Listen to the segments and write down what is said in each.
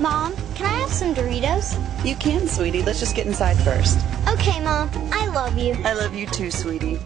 Mom, can I have some Doritos? You can, sweetie. Let's just get inside first. Okay, Mom. I love you. I love you too, sweetie.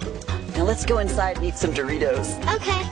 Now let's go inside and eat some Doritos. Okay.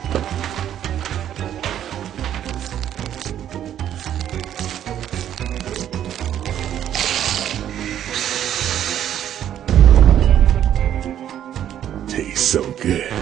Tastes so good.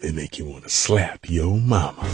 They make you want to slap your mama.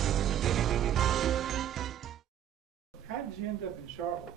How did you end up in Charlotte?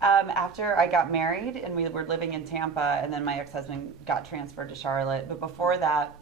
After I got married and we were living in Tampa, and then my ex-husband got transferred to Charlotte. But before that,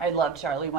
I loved Charlotte.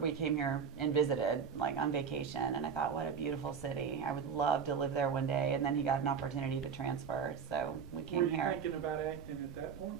We came here and visited, like on vacation, and I thought, what a beautiful city. I would love to live there one day. And then he got an opportunity to transfer, so we came here. Were you thinking about acting at that point?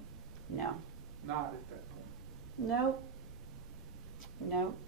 No. Not at that point. Nope. Nope.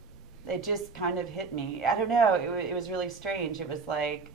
It just kind of hit me. I don't know. It was really strange. It was like,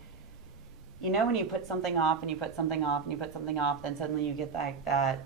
you know, when you put something off and you put something off and you put something off, then suddenly you get like that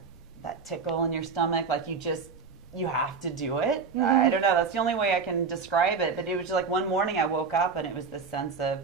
tickle in your stomach, like you have to do it. Mm-hmm. I don't know. That's the only way I can describe it. But it was just like one morning I woke up and it was this sense of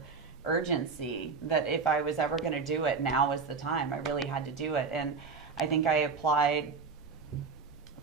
urgency that if I was ever going to do it, now was the time. I really had to do it. And I think I applied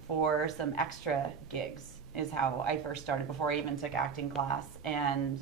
for some extra gigs is how I first started before I even took acting class, and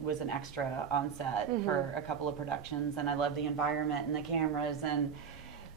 was an extra on set for a couple of productions. And I loved the environment and the cameras and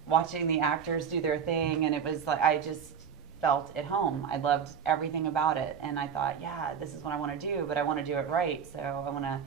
watching the actors do their thing. And it was like, I just felt at home. I loved everything about it. And I thought, yeah, this is what I want to do, but I want to do it right. So I want to,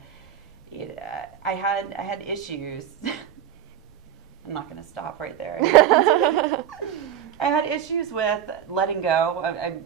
I had issues. I'm not going to stop right there. I had issues with letting go. I'm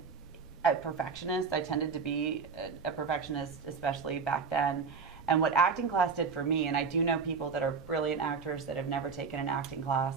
a perfectionist. I tended to be a perfectionist, especially back then. And what acting class did for me, and I do know people that are brilliant actors that have never taken an acting class,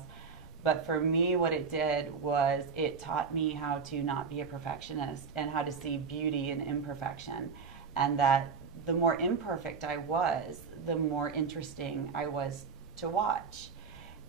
but for me what it did was it taught me how to not be a perfectionist and how to see beauty in imperfection. And that the more imperfect I was, the more interesting I was to watch.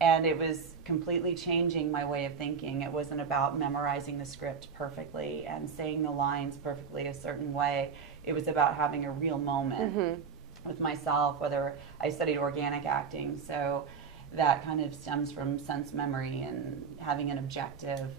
And it was completely changing my way of thinking. It wasn't about memorizing the script perfectly and saying the lines perfectly a certain way. It was about having a real moment with myself, whether I studied organic acting, so that kind of stems from sense memory and having an objective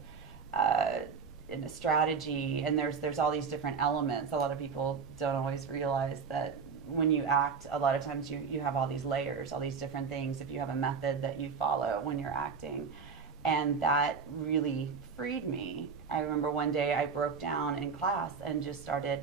and a strategy. And there's all these different elements. A lot of people don't always realize that when you act, a lot of times you have all these layers, all these different things, if you have a method that you follow when you're acting. And that really freed me. I remember one day I broke down in class and just started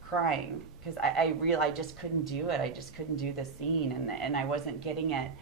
crying because I just couldn't do it. I just couldn't do the scene, and I wasn't getting it.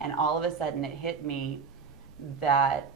And all of a sudden it hit me that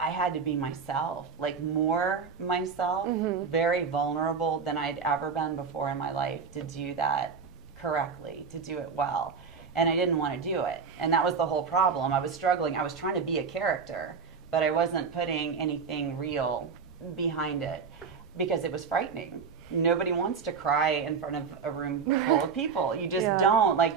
I had to be myself, like more myself, very vulnerable than I'd ever been before in my life, to do that correctly, to do it well. And I didn't want to do it. And that was the whole problem. I was struggling. I was trying to be a character, but I wasn't putting anything real behind it because it was frightening. Nobody wants to cry in front of a room full of people. You just don't. Like,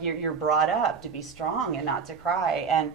you're brought up to be strong and not to cry. And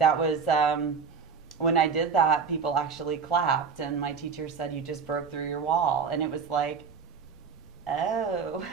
that was... when I did that, people actually clapped, and my teacher said, "You just broke through your wall." And it was like, oh,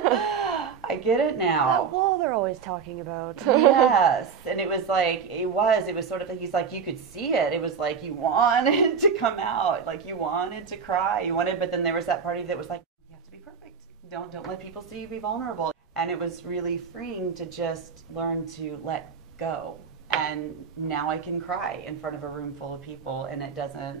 I get it now. That wall they're always talking about. Yes. And it was like, it was sort of like, he's like, you could see it. It was like you wanted to come out, like you wanted to cry. But then there was that party that was like, you have to be perfect. Don't let people see you be vulnerable. And it was really freeing to just learn to let go. And now I can cry in front of a room full of people, and it doesn't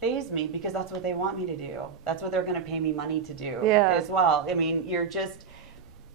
faze me because that's what they want me to do. That's what they're going to pay me money to do as well. I mean, you're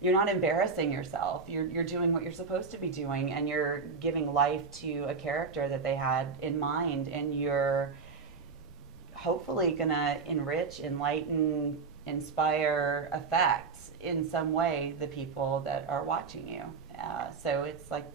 not embarrassing yourself. You're doing what you're supposed to be doing, and you're giving life to a character that they had in mind, and you're hopefully going to enrich, enlighten, inspire, affect in some way the people that are watching you. So it's like,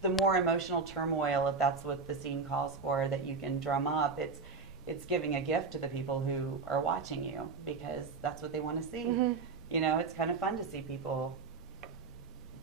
the more emotional turmoil, if that's what the scene calls for, that you can drum up, it's giving a gift to the people who are watching you, because that's what they want to see. You know, it's kind of fun to see people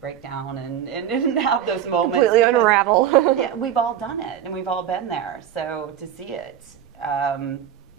break down and have those moments. Completely unravel. Yeah, we've all done it, and we've all been there. So to see it,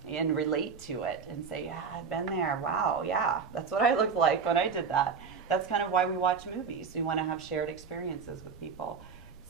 and relate to it and say, yeah, I've been there. Wow, yeah, that's what I looked like when I did that. That's kind of why we watch movies. We want to have shared experiences with people.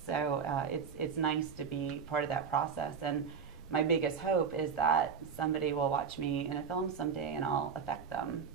So it's nice to be part of that process. And my biggest hope is that somebody will watch me in a film someday and I'll affect them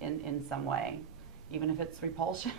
in some way, even if it's repulsion.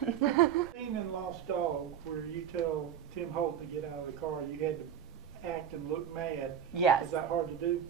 Scene in Lost Dog where you tell Tim Holt to get out of the car, you had to act and look mad. Yes. Is that hard to do?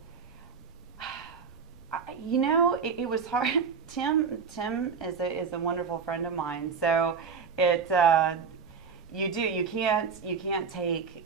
You know, it was hard. Tim is a wonderful friend of mine. So you can't take.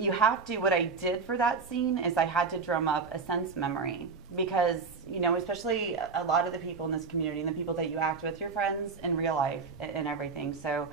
You have to. What I did for that scene is I had to drum up a sense memory because, you know, especially a lot of the people in this community and the people that you act with, your friends in real life and everything. So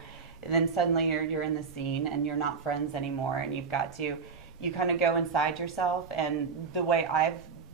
then suddenly you're in the scene and you're not friends anymore, and you've got to. You kind of go inside yourself, and the way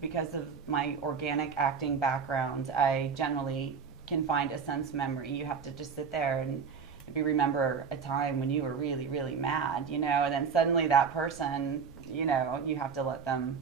because of my organic acting background, I generally can find a sense memory. You have to just sit there and if you remember a time when you were really, really mad, you know, and then suddenly that person, you know, you have to let them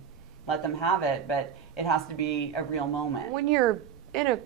have it, but it has to be a real moment. When you're in a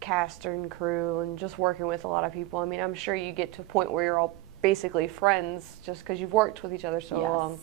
cast and crew and just working with a lot of people, I mean, I'm sure you get to a point where you're all basically friends just because you've worked with each other so long.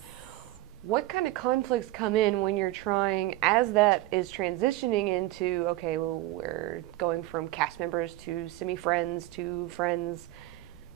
What kind of conflicts come in when you're trying, as that is transitioning into, okay, well, we're going from cast members to semi-friends to friends,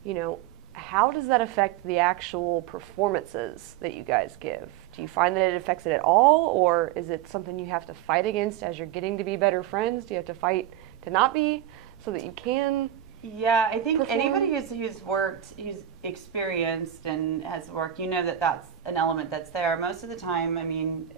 you know, how does that affect the actual performances that you guys give? Do you find that it affects it at all, or is it something you have to fight against as you're getting to be better friends? Do you have to fight to not be so that you can? Yeah, I think perform? anybody who's worked, who's experienced and has worked, you know that that's an element that's there. Most of the time, I mean,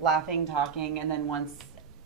laughing, talking, and then once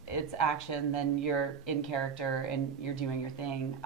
it's action, then you're in character and you're doing your thing.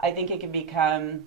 I think it can become,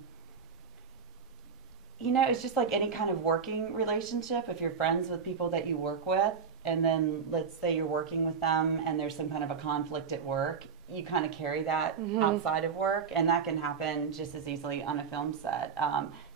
you know, it's just like any kind of working relationship. If you're friends with people that you work with, and then let's say you're working with them and there's some kind of a conflict at work, you kind of carry that outside of work, and that can happen just as easily on a film set.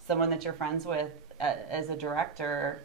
Someone that you're friends with as a director,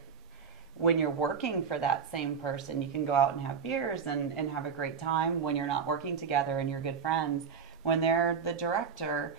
when you're working for that same person, you can go out and have beers and have a great time when you're not working together and you're good friends. When they're the director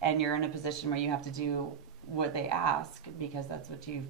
and you're in a position where you have to do what they ask because that's what you've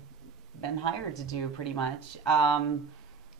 been hired to do pretty much,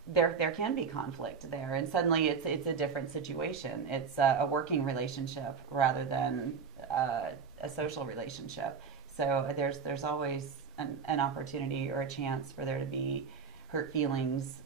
there can be conflict there, and suddenly it's a different situation. It's a working relationship rather than a social relationship. So there's always an opportunity or a chance for there to be hurt feelings.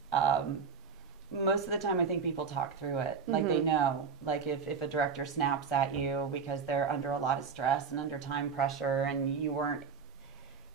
Most of the time I think people talk through it. Like they know, like if a director snaps at you because they're under a lot of stress and under time pressure and you weren't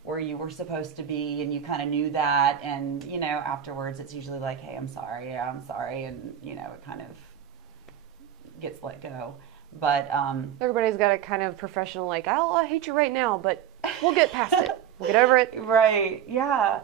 where you were supposed to be, and you kind of knew that, and you know, afterwards it's usually like, hey, I'm sorry, and you know, it kind of gets let go. But everybody's got a kind of professional, like, I hate you right now, but we'll get past it. We'll get over it. Right, yeah.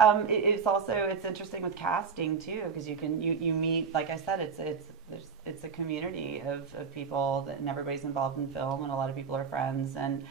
It's interesting with casting too, because you meet, like I said, it's a community of people and everybody's involved in film, and a lot of people are friends, and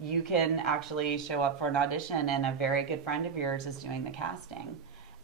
you can actually show up for an audition and a very good friend of yours is doing the casting.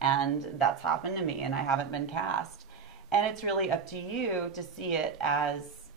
And that's happened to me, and I haven't been cast. And it's really up to you to see it as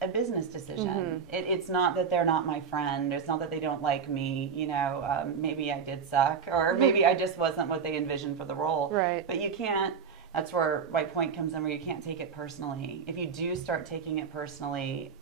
a business decision. It's not that they're not my friend. It's not that they don't like me. You know, maybe I did suck, or maybe I just wasn't what they envisioned for the role. Right. But you can't, that's where my point comes in, where you can't take it personally. If you do start taking it personally,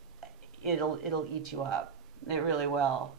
it'll eat you up. It really will.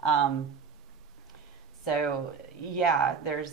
So yeah, there's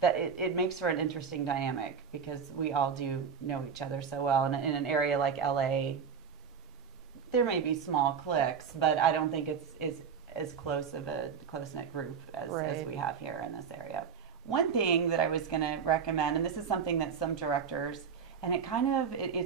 that. It makes for an interesting dynamic because we all do know each other so well. And in an area like LA, there may be small cliques, but I don't think it's as close of a close-knit group as we have here in this area. One thing that I was going to recommend, and this is something that some directors, and it's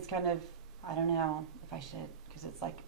kind of, I don't know if I should, because it's like,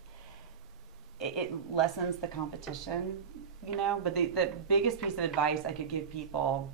it lessens the competition, you know, but the biggest piece of advice I could give people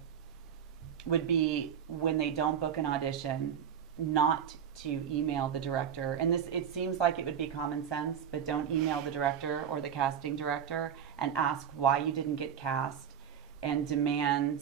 would be, when they don't book an audition, not to email the director. And this, it seems like it would be common sense, but don't email the director or the casting director and ask why you didn't get cast, and demand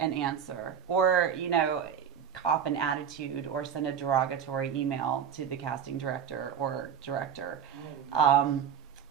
an answer, or, you know, cop an attitude or send a derogatory email to the casting director or director,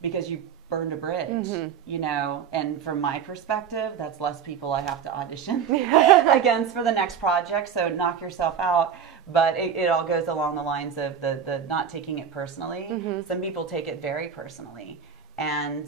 because you burned a bridge, you know. And from my perspective, that's less people I have to audition against for the next project, so knock yourself out. But it all goes along the lines of the not taking it personally. Some people take it very personally, and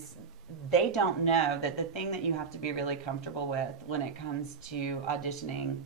they don't know that the thing that you have to be really comfortable with when it comes to auditioning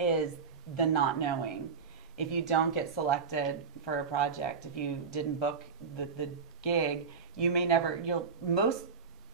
is the not knowing. If you don't get selected for a project, if you didn't book the gig, you'll most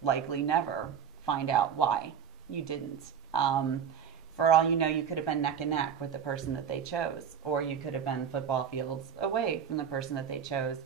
likely never find out why you didn't. For all you know, you could have been neck and neck with the person that they chose, or you could have been football fields away from the person that they chose.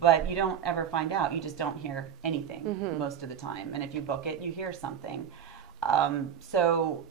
But you don't ever find out. You just don't hear anything most of the time. And if you book it, you hear something. So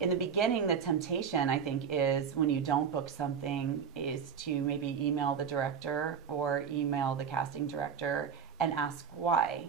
in the beginning, the temptation, I think, is when you don't book something, is to maybe email the director or email the casting director and ask why.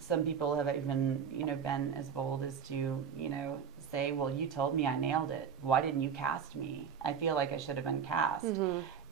Some people have even, you know, been as bold as to, you know, say, well, you told me I nailed it. Why didn't you cast me? I feel like I should have been cast.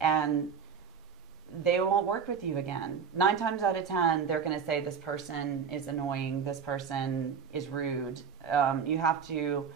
And they won't work with you again. 9 times out of 10, they're going to say this person is annoying, this person is rude. You have to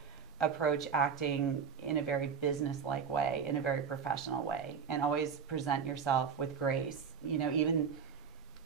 approach acting in a very business-like way, in a very professional way, and always present yourself with grace. You know, even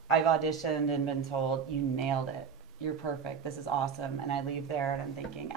I've auditioned and been told, you nailed it, you're perfect, this is awesome, and I leave there and I'm thinking,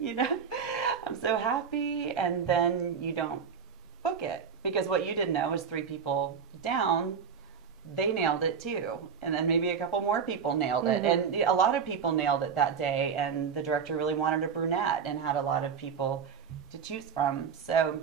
you know, I'm so happy, and then you don't book it, because what you didn't know is 3 people down, they nailed it too, and then maybe a couple more people nailed it, and a lot of people nailed it that day, and the director really wanted a brunette and had a lot of people to choose from. So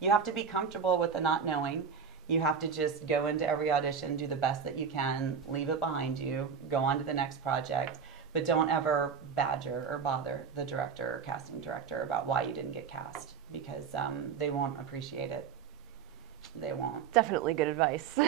you have to be comfortable with the not knowing. You have to just go into every audition, do the best that you can, leave it behind you, go on to the next project, but don't ever badger or bother the director or casting director about why you didn't get cast, because they won't appreciate it. They won't. Definitely good advice.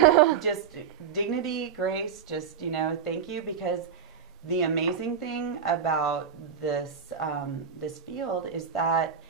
Just dignity, grace, just, you know, thank you, because the amazing thing about this this field is that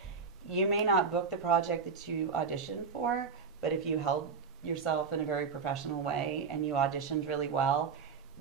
you may not book the project that you auditioned for, but if you held yourself in a very professional way and you auditioned really well,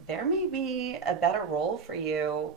there may be a better role for you,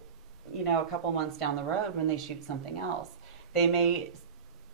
you know, a couple months down the road when they shoot something else. They may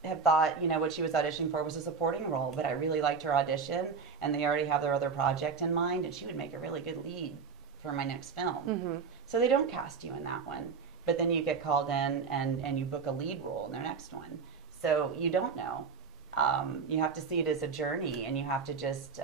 have thought, you know, what she was auditioning for was a supporting role, but I really liked her audition, and they already have their other project in mind, and she would make a really good lead for my next film. So they don't cast you in that one, but then you get called in and you book a lead role in their next one. So you don't know. You have to see it as a journey, and you have to just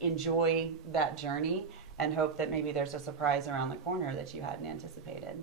enjoy that journey and hope that maybe there's a surprise around the corner that you hadn't anticipated.